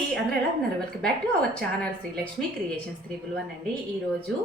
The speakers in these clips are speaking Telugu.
అండి, అందరూ ఎలా ఉన్నారు? Welcome back to our channel Srilakshmi creations 3 అండి. ఈరోజు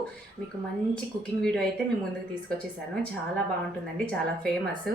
మీకు మంచి కుకింగ్ వీడియో అయితే మీ ముందుకు తీసుకొచ్చేసాను. చాలా బాగుంటుందండి, చాలా ఫేమస్.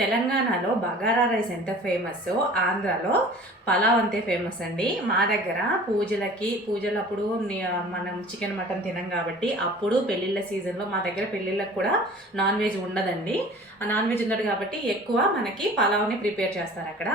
తెలంగాణలో బగారా రైస్ ఎంత ఫేమస్, ఆంధ్రాలో పలావ్ అంతే ఫేమస్ అండి. మా దగ్గర పూజలప్పుడు మనం చికెన్ మటన్ తినం కాబట్టి అప్పుడు పెళ్ళిళ్ళ సీజన్లో మా దగ్గర పెళ్ళిళ్ళకి కూడా నాన్ వెజ్ ఉండదండి. నాన్ వెజ్ ఉండదు కాబట్టి ఎక్కువ మనకి పలావ్ని ప్రిపేర్ చేస్తారు అక్కడ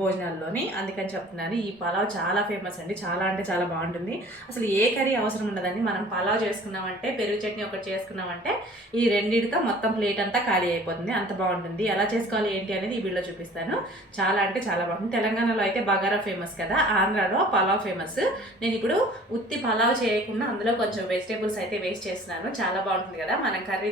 భోజనాల్లోని. అందుకని చెప్తున్నాను, ఈ పలావ్ చాలా ఫేమస్ అండి. చాలా అంటే చాలా బాగుంటుంది. అసలు ఏ కర్రీ అవసరం ఉండదండి. మనం పలావ్ చేసుకున్నామంటే, పెరుగు చట్నీ ఒకటి చేసుకున్నామంటే ఈ రెండింటితో మొత్తం ప్లేట్ అంతా ఖాళీ అయిపోతుంది. అంత బాగుంటుంది. ఎలా చేసుకోవాలి ఏంటి అనేది ఈ వీడియోలో చూపిస్తాను. చాలా అంటే చాలా బాగుంటుంది. తెలంగాణలో అయితే బగారా ఫేమస్ కదా, ఆంధ్రాలో పలావ్ ఫేమస్. నేను ఇప్పుడు ఉత్తి పలావ్ చేయకుండా అందులో కొంచెం వెజిటేబుల్స్ అయితే వేస్ట్ చేస్తున్నాను. చాలా బాగుంటుంది కదా, మనం కర్రీ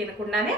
తినకుండానే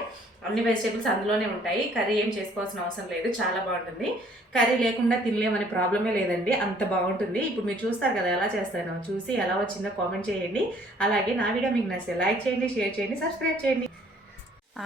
అన్ని వెజిటేబుల్స్ అందులోనే ఉంటాయి. కర్రీ ఏం చేసుకోవాల్సిన అవసరం లేదు. చాలా బాగుంటుంది. కర్రీ లేకుండా తినలేమని ప్రాబ్లమే లేదండి, అంత బాగుంటుంది. ఇప్పుడు మీరు చూస్తారు కదా ఎలా చేస్తానో, చూసి ఎలా వచ్చిందో కామెంట్ చేయండి. అలాగే నా వీడియో మీకు నచ్చితే లైక్ చేయండి, షేర్ చేయండి, సబ్స్క్రైబ్ చేయండి.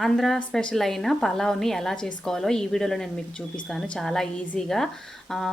ఆంధ్ర స్పెషల్ అయిన పలావ్ని ఎలా చేసుకోవాలో ఈ వీడియోలో నేను మీకు చూపిస్తాను. చాలా ఈజీగా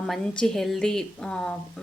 మంచి హెల్దీ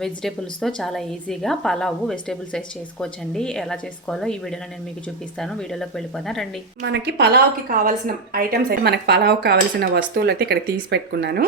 వెజిటేబుల్స్తో చాలా ఈజీగా పలావ్ వెజిటేబుల్స్ వేసి చేసుకోవచ్చండి. ఎలా చేసుకోవాలో ఈ వీడియోలో నేను మీకు చూపిస్తాను. వీడియోలోకి వెళ్ళిపోతాను రండి. మనకి పలావ్కి కావాల్సిన ఐటమ్స్ అయితే, మనకి పలావ్కి కావాల్సిన వస్తువులు అయితే ఇక్కడ తీసి పెట్టుకున్నాను.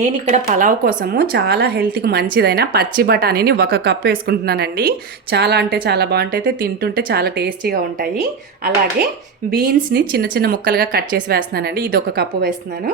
నేను ఇక్కడ పలావ్ కోసము చాలా హెల్త్కి మంచిదైన పచ్చి బఠానీని 1 కప్ వేసుకుంటున్నానండి. చాలా అంటే చాలా బాగుంటాయి, తింటుంటే చాలా టేస్టీగా ఉంటాయి. అలాగే బీన్స్ని చిన్న చిన్న ముక్కలుగా కట్ చేసి వేస్తున్నానండి. ఇది 1 కప్పు వేస్తున్నాను.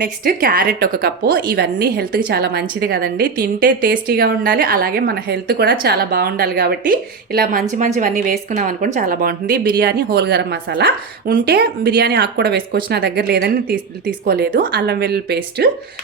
Next carrot 1 cup. ఇవన్నీ హెల్త్కి చాలా మంచిది కదండి, తింటే టేస్టీగా ఉండాలి, అలాగే మన హెల్త్ కూడా చాలా బాగుండాలి. కాబట్టి ఇలా మంచివన్నీ వేసుకున్నాం అనుకోండి, చాలా బాగుంటుంది. బిర్యానీ హోల్ గరం మసాలా ఉంటే బిర్యానీ ఆకు కూడా వేసుకోవచ్చు. నా దగ్గర లేదని తీసుకోలేదు. అల్లం వెల్లుల్లి పేస్ట్.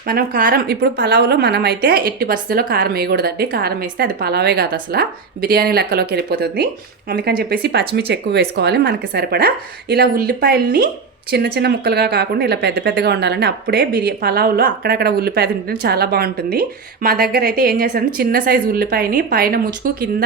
మనం కారం, ఇప్పుడు పలావ్లో మనమైతే ఎట్టి పరిస్థితుల్లో కారం వేయకూడదండి. కారం వేస్తే అది పలావే కాదు, అసలు బిర్యానీ లెక్కలోకి వెళ్ళిపోతుంది. అందుకని చెప్పేసి పచ్చిమిర్చి ఎక్కువ వేసుకోవాలి మనకి సరిపడా. ఇలా ఉల్లిపాయల్ని చిన్న చిన్న ముక్కలుగా కాకుండా ఇలా పెద్దగా ఉండాలండి. అప్పుడే పలావ్లో అక్కడక్కడ ఉల్లిపాయ తింటే చాలా బాగుంటుంది. మా దగ్గర అయితే ఏం చేస్తారంటే, చిన్న సైజు ఉల్లిపాయని పైన ముచుకు కింద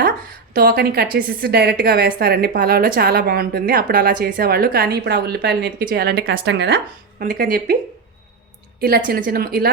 తోకని కట్ చేసేసి డైరెక్ట్గా వేస్తారండి పలావ్లో. చాలా బాగుంటుంది. అప్పుడు అలా చేసేవాళ్ళు, కానీ ఇప్పుడు ఆ ఉల్లిపాయలు నెతికి చేయాలంటే కష్టం కదా. అందుకని చెప్పి ఇలా ఇలా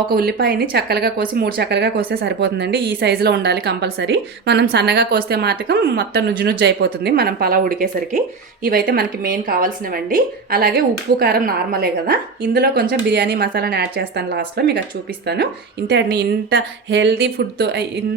ఒక ఉల్లిపాయని చక్కలుగా కోసి 3 చక్కలుగా కోస్తే సరిపోతుందండి. ఈ సైజులో ఉండాలి కంపల్సరీ. మనం సన్నగా కోస్తే మాత్రం మొత్తం నుజ్జు అయిపోతుంది మనం పలావ్ ఉడికేసరికి. ఇవైతే మనకి మెయిన్ కావాల్సినవండి. అలాగే ఉప్పు కారం నార్మలే కదా. ఇందులో కొంచెం బిర్యానీ మసాలాని యాడ్ చేస్తాను లాస్ట్లో, మీకు అది చూపిస్తాను. ఇంతే అండి. ఇంత హెల్తీ ఫుడ్తో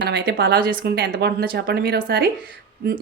మనమైతే పలావ్ చేసుకుంటే ఎంత బాగుంటుందో చెప్పండి మీరు ఒకసారి.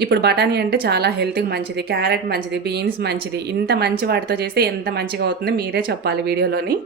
ఇప్పుడు బఠానీ అంటే చాలా హెల్త్కి మంచిది, క్యారెట్ మంచిది, బీన్స్ మంచిది. ఇంత మంచి వాటితో చేస్తే ఎంత మంచిగా అవుతుందో మీరే చెప్పాలి వీడియోలోని.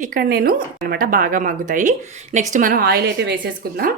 ఇక్కడ నేను అనమాట బాగా మగ్గుతాయి. నెక్స్ట్ మనం ఆయిల్ అయితే వేసేసుకుందాం.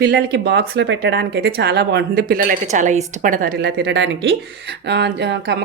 పిల్లలకి బాక్స్లో పెట్టడానికి అయితే చాలా బాగుంటుంది. పిల్లలు అయితే చాలా ఇష్టపడతారు ఇలా తినడానికి.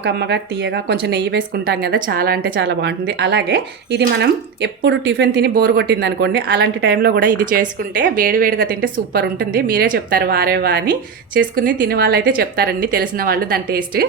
కమ్మగా తీయగా కొంచెం నెయ్యి వేసుకుంటాం కదా, చాలా అంటే చాలా బాగుంటుంది. అలాగే ఇది మనం ఎప్పుడు టిఫిన్ తిని బోర్ కొట్టింది అనుకోండి, అలాంటి టైంలో కూడా ఇది చేసుకుంటే వేడివేడిగా తింటే సూపర్ ఉంటుంది. మీరే చెప్తారు వారేవా అని. చేసుకుని తినే వాళ్ళు అయితే చెప్తారండి, తెలిసిన వాళ్ళు దాని టేస్ట్.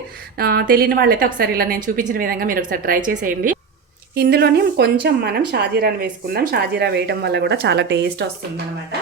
తెలియని వాళ్ళైతే ఒకసారి ఇలా నేను చూపించిన విధంగా మీరు ఒకసారి ట్రై చేసేయండి. ఇందులోనే కొంచెం మనం షాజీరాని వేసుకుందాం. షాజీరా వేయడం వల్ల కూడా చాలా టేస్ట్ వస్తుంది అనమాట.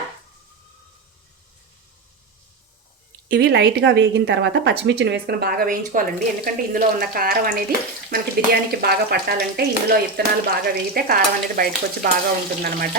ఇవి లైట్గా వేగిన తర్వాత పచ్చిమిర్చిని వేసుకుని బాగా వేయించుకోవాలండి. ఎందుకంటే ఇందులో ఉన్న కారం అనేది మనకి బిర్యానీకి బాగా పట్టాలంటే ఇందులో ఇత్తనాలు బాగా వేగితే కారం అనేది బయటకు వచ్చి బాగా ఉంటుందన్నమాట.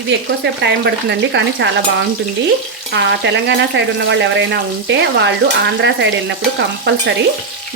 ఇది ఎక్కువసేపు టైం పడుతుందండి, కానీ చాలా బాగుంటుంది. తెలంగాణ సైడ్ ఉన్న వాళ్ళు ఎవరైనా ఉంటే వాళ్ళు ఆంధ్ర సైడ్ వెళ్ళినప్పుడు కంపల్సరీ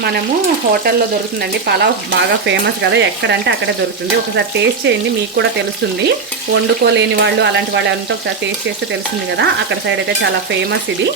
మనము హోటల్లో దొరుకుతుందండి. పలావ్ బాగా ఫేమస్ కదా, ఎక్కడంటే అక్కడే దొరుకుతుంది. ఒకసారి టేస్ట్ చేయండి, మీకు కూడా తెలుస్తుంది. వండుకోలేని వాళ్ళు అలాంటి వాళ్ళు ఎవరంటే ఒకసారి టేస్ట్ చేస్తే తెలుస్తుంది కదా. అక్కడ సైడ్ అయితే చాలా ఫేమస్ ఇది,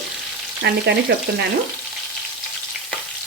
అందుకని చెప్తున్నాను.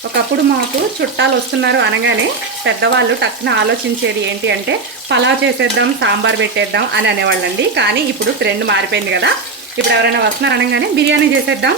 ఒకప్పుడు మాకు చుట్టాలు వస్తున్నారు అనగానే పెద్దవాళ్ళు టక్కున ఆలోచించేది ఏంటి అంటే, పలావ్ చేసేద్దాం, సాంబార్ పెట్టేద్దాం అని అనేవాళ్ళండి. కానీ ఇప్పుడు ట్రెండ్ మారిపోయింది కదా. ఇప్పుడు ఎవరైనా వస్తున్నారు అనగానే బిర్యానీ చేసేద్దాం,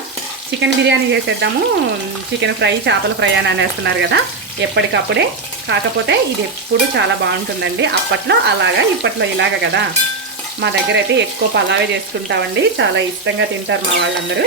చికెన్ బిర్యానీ చేసేద్దాము, చికెన్ ఫ్రై, చేపల ఫ్రై అని అనేస్తున్నారు కదా ఎప్పటికప్పుడే. కాకపోతే ఇది ఎప్పుడు చాలా బాగుంటుందండి. అప్పట్లో అలాగా, ఇప్పట్లో ఇలాగ కదా. మా దగ్గర అయితే ఎక్కువ పలావే చేసుకుంటామండి, చాలా ఇష్టంగా తింటారు మా వాళ్ళందరూ.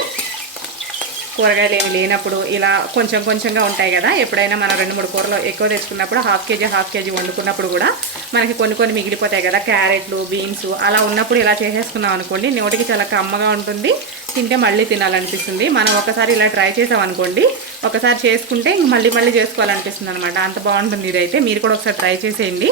కూరగాయలు ఏమి లేనప్పుడు ఇలా కొంచెంగా ఉంటాయి కదా. ఎప్పుడైనా మనం 2-3 కూరలు ఎక్కువ తెచ్చుకున్నప్పుడు హాఫ్ కేజీ వండుకున్నప్పుడు కూడా మనకి కొన్ని మిగిలిపోతాయి కదా, క్యారెట్లు, బీన్స్ అలా ఉన్నప్పుడు ఇలా చేసేసుకున్నాం అనుకోండి, నోటికి చాలా కమ్మగా ఉంటుంది, తింటే మళ్ళీ తినాలనిపిస్తుంది. మనం ఒకసారి ఇలా ట్రై చేసామనుకోండి, ఒకసారి చేసుకుంటే మళ్ళీ చేసుకోవాలనిపిస్తుంది అనమాట. అంత బాగుంటుంది ఇదైతే. మీరు కూడా ఒకసారి ట్రై చేసేయండి.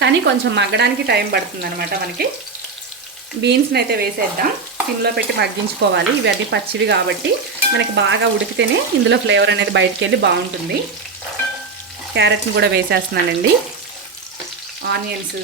కానీ కొంచెం మగ్గడానికి టైం పడుతుంది అనమాట మనకి. బీన్స్ని అయితే వేసేద్దాం, సిమ్లో పెట్టి మగ్గించుకోవాలి. ఇవన్నీ పచ్చివి కాబట్టి మనకి బాగా ఉడికితేనే ఇందులో ఫ్లేవర్ అనేది బయటికి వెళ్ళి బాగుంటుంది. క్యారెట్ని కూడా వేసేస్తున్నానండి. ఆనియన్స్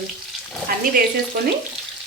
అన్నీ వేసేసుకొని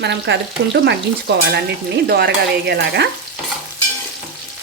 మనం కదుపుకుంటూ మగ్గించుకోవాలి అన్నిటిని దోరగా వేగేలాగా.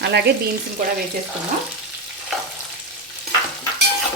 అలాగే బీన్స్ని కూడా వేసేసుకుందాం.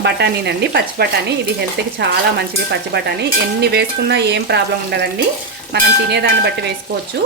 బఠానీనండి, పచ్చి బఠానీ. ఇది హెల్త్కి చాలా మంచిది. పచ్చి బఠానీ ఎన్ని వేసుకున్నా ఏం ప్రాబ్లం ఉండదండి, మనం తినేదాన్ని బట్టి వేసుకోవచ్చు.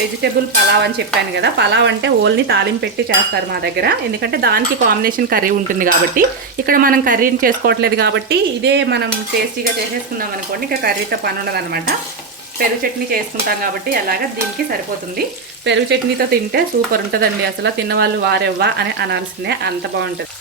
వెజిటేబుల్ పలావ్ అని చెప్పాను కదా, పలావ్ అంటే ఓన్లీ తాలింపు పెట్టి చేస్తారు మా దగ్గర, ఎందుకంటే దానికి కాంబినేషన్ కర్రీ ఉంటుంది కాబట్టి. ఇక్కడ మనం కర్రీని చేసుకోవట్లేదు కాబట్టి ఇదే మనం టేస్టీగా చేసేసుకున్నాం అనుకోండి, ఇక కర్రీతో పని ఉండదన్నమాట. పెరుగు చట్నీ చేసుకుంటాం కాబట్టి అలాగా దీనికి సరిపోతుంది. పెరుగు చట్నీతో తింటే సూపర్ ఉంటుందండి. అసలు తిన్నవాళ్ళు వారెవ్వా అని అనాల్సిందే, అంత బాగుంటుంది.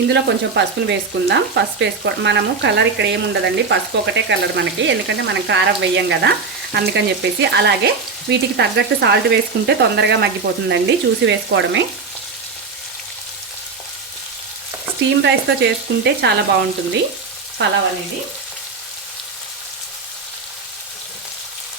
ఇందులో కొంచెం పసుపును వేసుకుందాం. పసుపు మనము కలర్ ఇక్కడ ఏముండదండి, పసుపు ఒకటే కలర్ మనకి, ఎందుకంటే మనం కారం వేయం కదా అందుకని చెప్పేసి. అలాగే వీటికి తగ్గట్టు సాల్ట్ వేసుకుంటే తొందరగా మగ్గిపోతుందండి, చూసి వేసుకోవడమే. స్టీమ్ రైస్తో చేసుకుంటే చాలా బాగుంటుంది పలావ్ అనేది.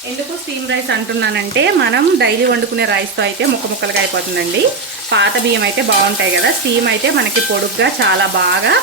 ఎందుకు స్టీమ్ రైస్ అంటున్నానంటే, మనం డైలీ వండుకునే రైస్తో అయితే ముక్కలుగా అయిపోతుందండి. పాత బియ్యం అయితే బాగుంటాయి కదా, స్టీమ్ అయితే మనకి పొడుగ్గా చాలా బాగా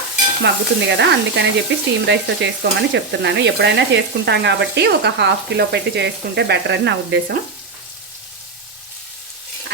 మగ్గుతుంది కదా, అందుకని చెప్పి స్టీమ్ రైస్తో చేసుకోమని చెప్తున్నాను. ఎప్పుడైనా చేసుకుంటాం కాబట్టి ఒక 1/2 కిలో పెట్టి చేసుకుంటే బెటర్ అని నా ఉద్దేశం.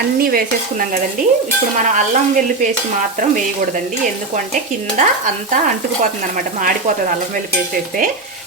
అన్నీ వేసేసుకున్నాం కదండి. ఇప్పుడు మనం అల్లం వెల్లి పేస్ట్ మాత్రం వేయకూడదండి, ఎందుకంటే కింద అంతా అంటుకుపోతుంది అనమాట, మాడిపోతుంది అల్లం వెల్లి పేస్ట్ వేస్తే.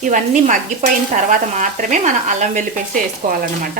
ఇవన్నీ మగ్గిపోయిన తర్వాత మాత్రమే మనం అల్లం వెల్లి పేస్ట్ వేసుకోవాలన్నమాట.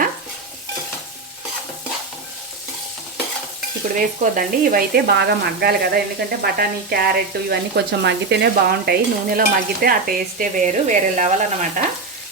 ఇప్పుడు వేసుకోవద్దండి, ఇవైతే బాగా మగ్గాలి కదా, ఎందుకంటే బఠానీ క్యారెట్ ఇవన్నీ కొంచెం మగ్గితేనే బాగుంటాయి. నూనెలో మగ్గితే ఆ టేస్టే వేరే లెవెల్ అనమాట.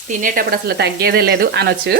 తినేటప్పుడు అసలు తగ్గేదే లేదు అనొచ్చు.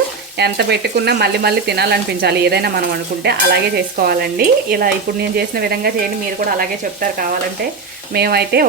ఎంత పెట్టుకున్నా మళ్ళీ తినాలనిపించాలి ఏదైనా మనం అనుకుంటే. అలాగే చేసుకోవాలండి. ఇలా ఇప్పుడు నేను చేసిన విధంగా చేయండి, మీరు కూడా అలాగే చెప్తారు కావాలంటే. మేమైతే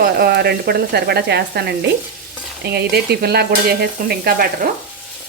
2 పూటలు సరిపడా చేస్తానండి. ఇంకా ఇదే టిఫిన్లాగా కూడా చేసేసుకుంటే ఇంకా బెటరు,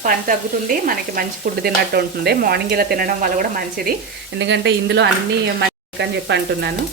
పని తగ్గుతుంది, మనకి మంచి ఫుడ్ తిన్నట్టు ఉంటుంది. మార్నింగ్ ఇలా తినడం వల్ల కూడా మంచిది, ఎందుకంటే ఇందులో అన్నీ మంచి అని చెప్పి అంటున్నాను.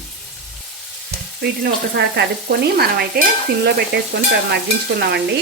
వీటిని ఒకసారి కదుపుకొని మనమైతే సిమ్లో పెట్టేసుకొని మగ్గించుకుందామండి.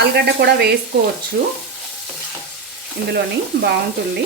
ఆలుగడ్డ కూడా వేసుకోవచ్చు ఇందులోని, బాగుంటుంది.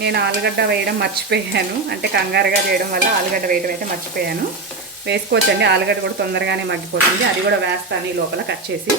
నేను ఆలుగడ్డ వేయడం మర్చిపోయాను, అంటే కంగారుగా చేయడం వల్ల ఆలుగడ్డ వేయడం అయితే మర్చిపోయాను. వేసుకోవచ్చండి, ఆలుగడ్డ కూడా తొందరగానే మగ్గిపోతుంది. అది కూడా వేస్తాను ఈ లోపల కట్ చేసి.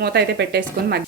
మూత అయితే పెట్టేసుకొని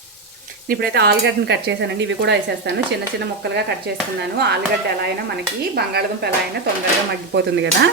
ఇప్పుడైతే ఆలుగడ్డని కట్ చేశానండి, ఇవి కూడా వేసేస్తాను. చిన్న చిన్న ముక్కలుగా కట్ చేసుకున్నాను. ఆలుగడ్డ ఎలా అయినా మనకి బంగాళదుంప ఎలా అయినా తొందరగా మగ్గిపోతుంది కదా.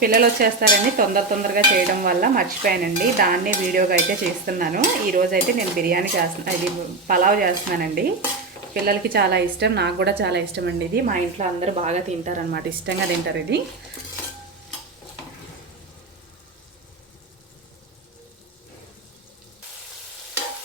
పిల్లలు వచ్చేస్తారని తొందరగా చేయడం వల్ల మర్చిపోయానండి, దాన్నే వీడియోగా అయితే చేస్తున్నాను. ఈరోజైతే నేను బిర్యానీ ఇది పలావ్ చేస్తున్నానండి. పిల్లలకి చాలా ఇష్టం, నాకు కూడా చాలా ఇష్టం అండి. ఇది మా ఇంట్లో అందరూ బాగా తింటారనమాట, ఇష్టంగా తింటారు ఇది.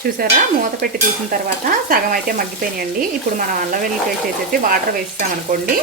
చూసారా, మూత పెట్టి తీసిన తర్వాత సగం అయితే మగ్గిపోయినాయండి. ఇప్పుడు మనం అల్లం వెల్లుల్లి పేస్ట్ వేసేసి వాటర్ వేస్తామనుకోండి,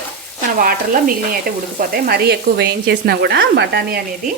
మన వాటర్లో మిగిలిన అయితే ఉడికిపోతాయి. మరీ ఎక్కువ వేయించేసినా కూడా బఠానీ అనేది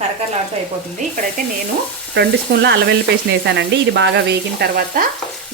కరకరలాడుతూ అయిపోతుంది. ఇక్కడైతే నేను 2 స్పూన్ల అల్లం వెల్లుల్లి పేస్ట్ వేసానండి. ఇది బాగా వేగిన తర్వాత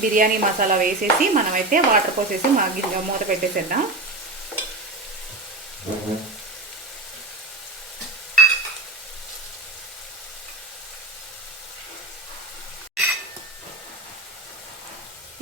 బిర్యానీ మసాలా వేసేసి మనమైతే వాటర్ పోసేసి మూత పెట్టేసేద్దాం.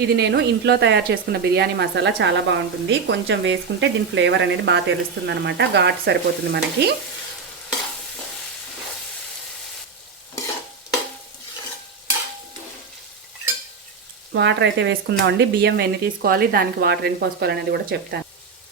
ఇది నేను ఇంట్లో తయారు చేసుకున్న బిర్యానీ మసాలా, చాలా బాగుంటుంది. కొంచెం వేసుకుంటే దీని ఫ్లేవర్ అనేది బాగా తెలుస్తుంది అనమాట, ఘాటు సరిపోతుంది మనకి. వాటర్ అయితే వేసుకుందామండి. బియ్యం ఎన్ని తీసుకోవాలి, దానికి వాటర్ ఎన్ని పోసుకోవాలనేది కూడా చెప్తాను.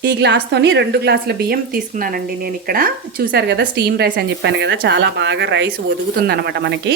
ఈ గ్లాస్తోని 2 గ్లాసుల బియ్యం తీసుకున్నానండి నేను ఇక్కడ. చూసారు కదా, స్టీమ్ రైస్ అని చెప్పాను కదా, చాలా బాగా రైస్ ఒదుగుతుంది అనమాట, మనకి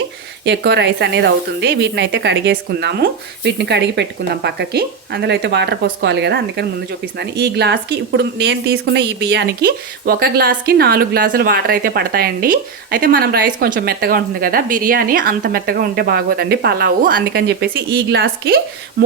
ఎక్కువ రైస్ అనేది అవుతుంది. వీటిని అయితే కడిగేసుకుందాము, వీటిని కడిగి పెట్టుకుందాం పక్కకి. అందులో అయితే వాటర్ పోసుకోవాలి కదా, అందుకని ముందు చూపిస్తున్నాను. ఈ గ్లాస్కి ఇప్పుడు నేను తీసుకున్న ఈ బియ్యానికి 1 గ్లాస్కి 4 గ్లాసులు వాటర్ అయితే పడతాయండి. అయితే మనం రైస్ కొంచెం మెత్తగా ఉంటుంది కదా, బిర్యానీ అంత మెత్తగా ఉంటే బాగోదండి పలావు, అందుకని చెప్పేసి ఈ గ్లాస్కి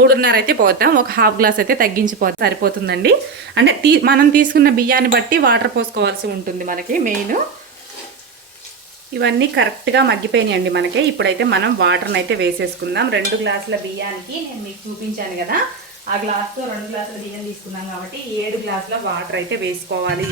3.5 అయితే పోద్దాం. ఒక 1/2 గ్లాస్ అయితే సరిపోతుందండి. అంటే మనం తీసుకున్న బియ్యాన్ని బట్టి వాటర్ పోసుకోవాల్సి ఉంటుంది మనకి మెయిన్. ఇవన్నీ కరెక్ట్గా మగ్గిపోయినాయండి మనకి. ఇప్పుడైతే మనం వాటర్ని అయితే వేసేసుకుందాం. 2 గ్లాసుల బియ్యానికి నేను మీకు చూపించాను కదా, ఆ గ్లాస్తో 2 గ్లాసుల బియ్యం తీసుకున్నాం కాబట్టి 7 గ్లాసుల వాటర్ అయితే వేసుకోవాలి.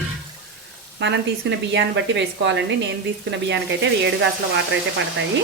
మనం తీసుకున్న బియ్యాన్ని బట్టి వేసుకోవాలండి. నేను తీసుకున్న బియ్యానికైతే 7 గ్లాసుల వాటర్ అయితే పడతాయి.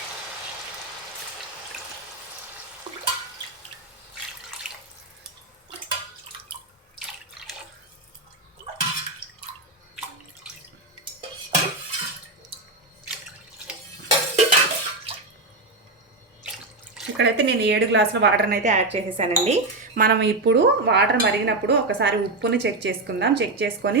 ఇక్కడైతే నేను 7 గ్లాసుల వాటర్ని అయితే యాడ్ చేసేసానండి. మనం ఇప్పుడు వాటర్ మరిగినప్పుడు ఒకసారి ఉప్పుని చెక్ చేసుకుందాం. చెక్ చేసుకొని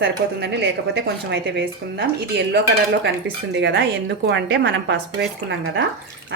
సరిపోతుందండి, లేకపోతే కొంచెం అయితే వేసుకుందాం. ఇది ఎల్లో కలర్లో కనిపిస్తుంది కదా, ఎందుకు అంటే మనం పసుపు వేసుకున్నాం కదా,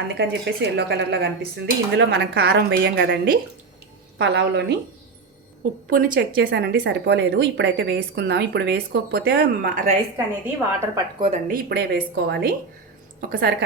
అందుకని చెప్పేసి ఎల్లో కలర్లో కనిపిస్తుంది. ఇందులో మనం కారం వేయం కదండి పలావ్లోని. ఉప్పుని చెక్ చేశానండి, సరిపోలేదు. ఇప్పుడైతే వేసుకుందాం. ఇప్పుడు వేసుకోకపోతే రైస్కి అనేది వాటర్ పట్టుకోదండి, ఇప్పుడే వేసుకోవాలి. ఒకసారి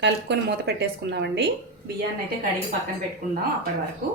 కలుపుకొని మూత పెట్టేసుకుందామండి. బియ్యాన్ని అయితే కడిగి పక్కన పెట్టుకుందాం. అప్పటి వరకు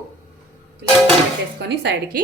పెట్టేసుకొని సైడ్కి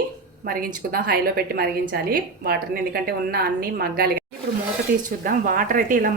మరిగించుకుందాం. హైలో పెట్టి మరిగించాలి వాటర్ని, ఎందుకంటే ఉన్న అన్నీ మగ్గాలి. ఇప్పుడు మూత తీసి చూద్దాం. వాటర్ అయితే ఇలా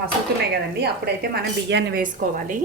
మసులుతున్నాయి కదండి, అప్పుడైతే మనం బియ్యాన్ని వేసుకోవాలి.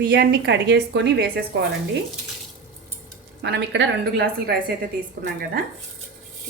బియ్యాన్ని కడిగేసుకొని వేసేసుకోవాలండి. మనం ఇక్కడ 2 గ్లాసులు రైస్ అయితే తీసుకున్నాం కదా,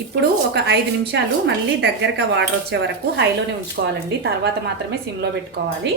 ఇప్పుడు ఒక 5 నిమిషాలు మళ్ళీ దగ్గరగా వాటర్ వచ్చే వరకు హైలోనే ఉంచుకోవాలండి. తర్వాత మాత్రమే సిమ్లో పెట్టుకోవాలి.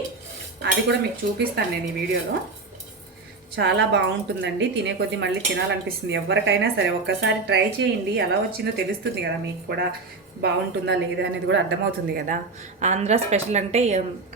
అది కూడా మీకు చూపిస్తాను నేను ఈ వీడియోలో. చాలా బాగుంటుందండి, తినే కొద్దీ మళ్ళీ తినాలనిపిస్తుంది. ఎవరికైనా సరే ఒక్కసారి ట్రై చేయండి, ఎలా వచ్చిందో తెలుస్తుంది కదా, మీకు కూడా బాగుంటుందా లేదా అనేది కూడా అర్థమవుతుంది కదా. ఆంధ్ర స్పెషల్ అంటే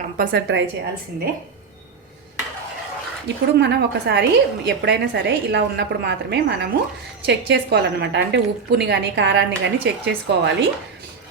కంపల్సరీ ట్రై చేయాల్సిందే. ఇప్పుడు మనం ఒకసారి ఎప్పుడైనా సరే ఇలా ఉన్నప్పుడు మాత్రమే మనము చెక్ చేసుకోవాలన్నమాట. అంటే ఉప్పుని కానీ కారాన్ని కానీ చెక్ చేసుకోవాలి.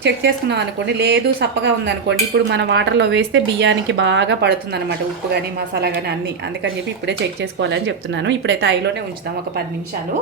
చెక్ చేసుకున్నాం అనుకోండి, లేదు సప్పగా ఉందనుకోండి, ఇప్పుడు మన వాటర్లో వేస్తే బియ్యానికి బాగా పడుతుంది అనమాట, ఉప్పు కానీ మసాలా కానీ అన్నీ. అందుకని చెప్పి ఇప్పుడే చెక్ చేసుకోవాలని చెప్తున్నాను. ఇప్పుడైతే హైలోనే ఉంచుదాం ఒక 10 నిమిషాలు,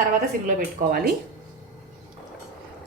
తర్వాత సిమ్లో పెట్టుకోవాలి.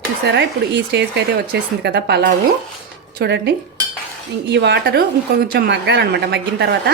చూసారా, ఇప్పుడు ఈ స్టేజ్కి అయితే వచ్చేసింది కదా పలావు. చూడండి, ఈ వాటరు ఇంకొంచెం మగ్గాలన్నమాట. మగ్గిన తర్వాత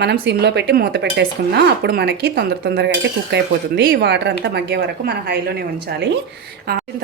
మనం సిమ్లో పెట్టి మూత పెట్టేసుకుందాం. అప్పుడు మనకి తొందరగా అయితే కుక్ అయిపోతుంది. ఈ వాటర్ అంతా మగ్గే వరకు మనం హైలోనే ఉంచాలి.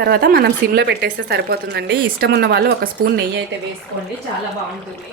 తర్వాత మనం సిమ్లో పెట్టేస్తే సరిపోతుందండి. ఇష్టం ఉన్న వాళ్ళు ఒక స్పూన్ నెయ్యి అయితే వేసుకోండి, చాలా బాగుంటుంది.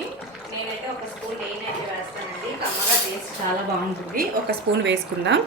నేనైతే ఒక స్పూన్ నెయ్యి అయితే వేస్తానండి, కమ్మగా టేస్ట్ చాలా బాగుంటుంది. ఒక స్పూన్ వేసుకుందాం.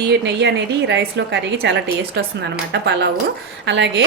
ఈ నెయ్యి అనేది రైస్లో కరిగి చాలా టేస్ట్ వస్తుంది అనమాట పలావు. అలాగే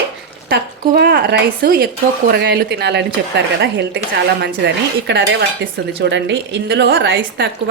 తక్కువ రైస్ ఎక్కువ కూరగాయలు తినాలని చెప్తారు కదా, హెల్త్కి చాలా మంచిదని. ఇక్కడ అదే వర్తిస్తుంది. చూడండి, ఇందులో రైస్ తక్కువ,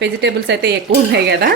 వెజిటేబుల్స్ అయితే ఎక్కువ ఉన్నాయి కదా.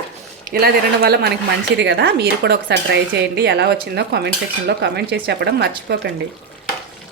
ఇలా తినడం వల్ల మనకి మంచిది కదా. మీరు కూడా ఒకసారి ట్రై చేయండి. ఎలా వచ్చిందో కామెంట్ సెక్షన్లో కామెంట్ చేసి చెప్పడం మర్చిపోకండి.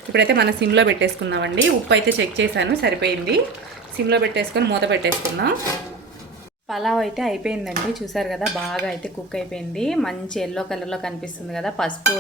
ఇప్పుడైతే మనం సిమ్లో పెట్టేసుకుందామండి. ఉప్పు అయితే చెక్ చేశాను, సరిపోయింది. సిమ్లో పెట్టేసుకొని మూత పెట్టేసుకుందాం. పలావ్ అయితే అయిపోయిందండి. చూసారు కదా, బాగా అయితే కుక్ అయిపోయింది. మంచి ఎల్లో కలర్లో కనిపిస్తుంది కదా, పసుపు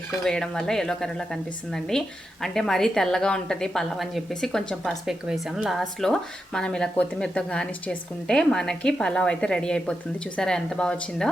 ఎక్కువ వేయడం వల్ల ఎల్లో కలర్లో కనిపిస్తుందండి. అంటే మరీ తెల్లగా ఉంటుంది పలావ్ అని చెప్పేసి కొంచెం పసుపు ఎక్కువ వేసాము. లాస్ట్లో మనం ఇలా కొత్తిమీరతో గార్నిష్ చేసుకుంటే మనకి పలావ్ అయితే రెడీ అయిపోతుంది. చూసారా ఎంత బాగా వచ్చిందో.